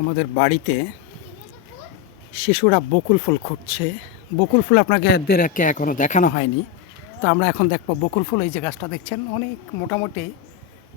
আমাদের বাড়িতে শিশুরা বকুল ফুল খুঁজছে। বকুল ফুল আপনাদেরকে এখনও দেখানো হয়নি, তো আমরা এখন দেখবো বকুল ফুল। এই যে গাছটা দেখছেন, অনেক মোটামুটি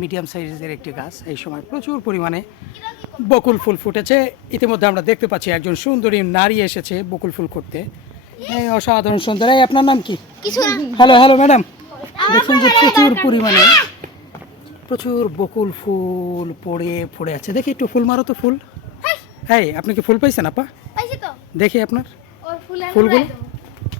মিডিয়াম সাইজের একটি গাছ। এই সময় প্রচুর পরিমাণে বকুল ফুল ফুটেছে। ইতিমধ্যে আমরা দেখতে পাচ্ছি একজন সুন্দরী নারী এসেছে বকুল ফুল করতে। এই অসাধারণ সুন্দর। এই আপনার নাম কি? হ্যালো হ্যালো ম্যাডাম, দেখছেন যে প্রচুর বকুল ফুল পড়ে আছে। দেখি একটু ফুল মারো তো, ফুল। হ্যাঁ, আপনি কি ফুল পাইছেন আপা? দেখি আপনার ফুলগুলো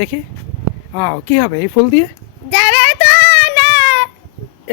দেখি। কি হবে এই ফুল দিয়ে?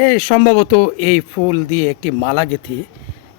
এই সম্ভবত এই ফুল দিয়ে একটি মালা গেঁথে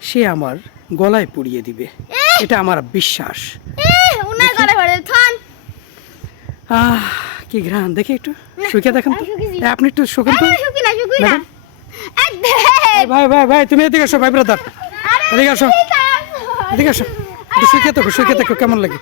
সে আমার গলায় পরিয়ে দিবে, এটা আমার বিশ্বাস। কি ঘ্রাণ, দেখি একটু শুকিয়ে দেখেন তো। আপনি একটু শুকেন তো। ভাই ভাই ভাই, তুমি এদিকে আসো। ভাই ব্রাদার, এদিকে আসো, এদিকে আসো। শুকিয়ে দেখো কেমন লাগে।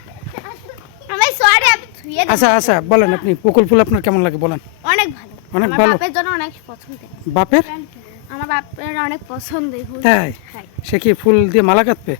আচ্ছা আচ্ছা, বলেন আপনি বকুল ফুল আপনার কেমন লাগে বলেন। অনেক ভালো, অনেক ভালো। বাপের জন্য অনেক পছন্দ। বাপের? আমার বাপের অনেক পছন্দ ফুল। তাই? সে কি ফুল দিয়ে মালা কাটবে?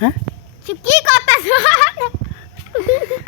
হ্যাঁ, কি কথা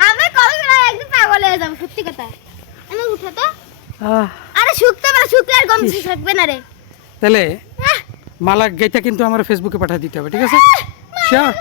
আমি কবে একদিন পাগল হয়ে যাব, সত্যি কথা। আমি উঠে তো আরে শুকতে পারে, শুকলে আর গমছি থাকবে না রে। তাহলে মালা গেঁথে কিন্তু আমার ফেসবুকে পাঠিয়ে দিতে হবে, ঠিক আছে? শিওর।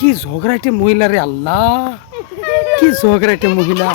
কি ঝগড়াইটে মহিলা রে আল্লাহ, কি ঝগড়াইটে মহিলা।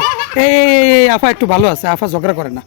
এই আফা একটু ভালো আছে, আফা ঝগড়া করে না।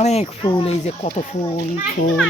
অনেক ফুল, এই যে কত ফুল ফুল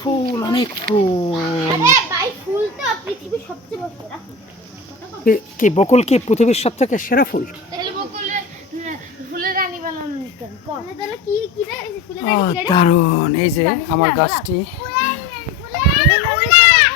ফুল, অনেক ফুল। কি বকুল কি পৃথিবীর সব থেকে সেরা ফুল? দারুণ। এই যে আমার গাছটি,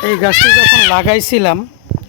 এই গাছটি যখন লাগাইছিলাম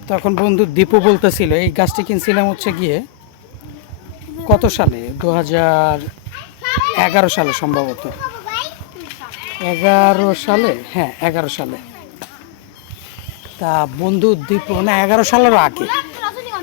তখন বন্ধু দীপু বলতেছিল এই গাছটি কিনছিলাম হচ্ছে গিয়ে কত সালে, 2011 সালে সম্ভবত। 11 সালে, হ্যাঁ 11 সালে। তা বন্ধু দীপু না 11 সালেরও আগে,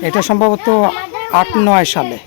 এটা সম্ভবত 8-9 সালে।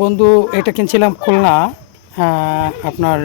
বন্ধু এটা কিনছিলাম খুলনা, আপনার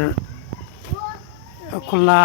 খুলনা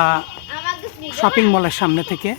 শপিং মলের সামনে থেকে।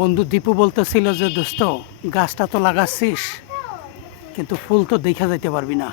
বন্ধু দীপু বলতেছিল যে দোস্ত গাছটা তো লাগাচ্ছিস কিন্তু ফুল তো দেখা যাইতে পারবি না।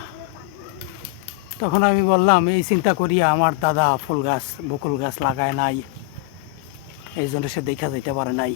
তখন আমি বললাম এই চিন্তা করিয়া আমার দাদা ফুল গাছ বকুল গাছ লাগায় নাই, এই জন্য সে দেখা যাইতে পারে নাই।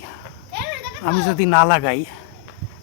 আমি যদি না লাগাই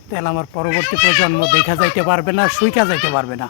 তাহলে আমার পরবর্তী প্রজন্ম দেখা যাইতে পারবে না, শুইকা যাইতে পারবে না।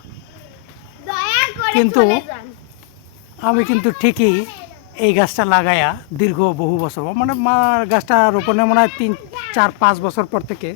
কিন্তু আমি কিন্তু ঠিকই এই গাছটা লাগায়া দীর্ঘ বহু বছর, মানে গাছটা রোপণে মনে হয় 3-4-5 বছর পর থেকে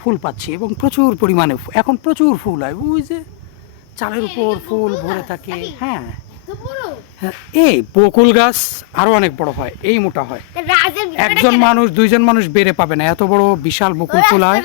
ফুল পাচ্ছি এবং প্রচুর পরিমাণে এখন প্রচুর ফুল হয়। ওই যে চালের উপর ফুল ভরে থাকে। হ্যাঁ, এই বকুল গাছ আরো অনেক বড় হয়, এই মোটা হয়। একজন মানুষ 2জন মানুষ বেড়ে পাবে না, এত বড় বিশাল বকুল ফুল হয়।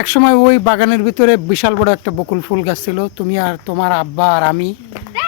এক সময় ওই বাগানের ভিতরে বিশাল বড় একটা বকুল ফুল গাছ ছিল। তুমি আর তোমার আব্বা আর আমি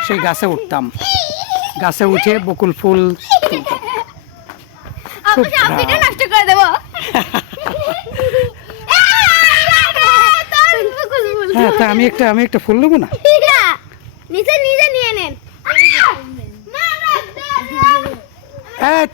সেই গাছে উঠতাম, গাছে উঠে বকুল ফুল তুলতাম। হ্যাঁ, তা আমি একটা ফুল নেবো না?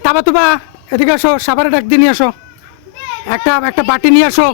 তাবা তুবা এদিকে আসো, সাবারে ডাক দিয়ে নিয়ে আসো, একটা বাটি নিয়ে আসো।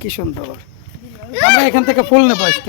কি সুন্দর। আমরা এখান থেকে ফুল নেবো আজকে।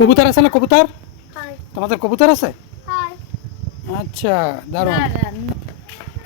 কবুতর আছে না? কবুতর তোমাদের কবুতর আছে? আচ্ছা, দারুণ।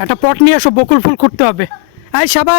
একটা পট নিয়ে আসো, বকুল ফুল করতে হবে। এই সাবা,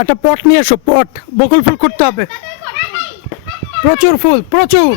একটা পট নিয়ে আসো, পট বকুল ফুল করতে হবে। প্রচুর ফুল, প্রচুর।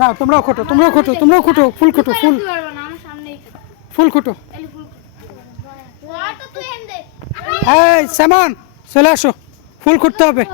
না, তোমরাও খোটো ফুল খোটো, ফুল খোটো। এই সামান, চলে আসো, ফুল করতে হবে।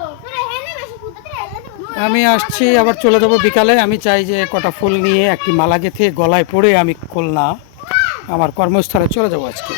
আমি আসছি, আবার চলে যাবো বিকালে। আমি চাই যে কটা ফুল নিয়ে একটি মালা গেঁথে গলায় পরে আমি খুলনা আমার কর্মস্থলে চলে যাবো আজকে।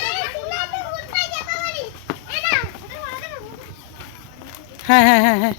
হ্যাঁ হ্যাঁ হ্যাঁ হ্যাঁ,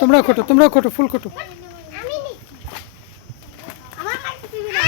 তোমরাও খোটো, ফুল খোটো। আমি নি আমার কাছে দিবি না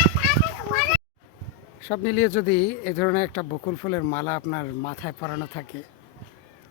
সব মিলিয়ে যদি এই ধরনের একটা বকুল ফুলের মালা আপনার মাথায় পরানো থাকে,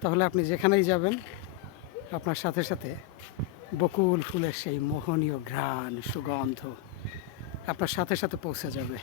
তাহলে আপনি যেখানেই যাবেন আপনার সাথে সাথে বকুল ফুলের সেই মোহনীয় ঘ্রাণ সুগন্ধ আপনার সাথে সাথে পৌঁছে যাবে,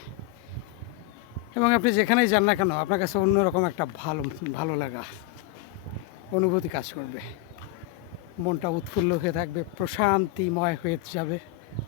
এবং আপনি যেখানেই যান না কেন আপনার কাছে অন্যরকম একটা ভালো ভালো লাগা অনুভূতি কাজ করবে, মনটা উৎফুল্ল হয়ে থাকবে, প্রশান্তিময় হয়ে যাবে,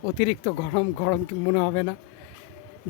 অতিরিক্ত গরম গরম মনে হবে না।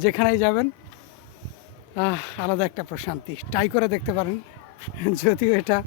যেখানেই যাবেন আলাদা একটা প্রশান্তি। ট্রাই করে দেখতে পারেন, যদিও এটা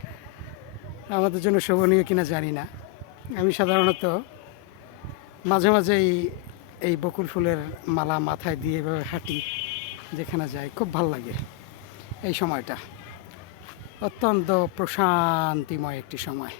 আমাদের জন্য শোভনীয় কিনা জানি না। আমি সাধারণত মাঝে মাঝেই এই বকুল ফুলের মালা মাথায় দিয়ে এভাবে হাঁটি, যেখানে যাই খুব ভালো লাগে। এই সময়টা অত্যন্ত প্রশান্তিময় একটি সময়,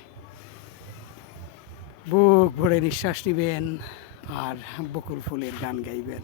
বুক ভরে নিঃশ্বাস নেবেন আর বকুল ফুলের গান গাইবেন।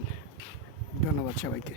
ধন্যবাদ সবাইকে।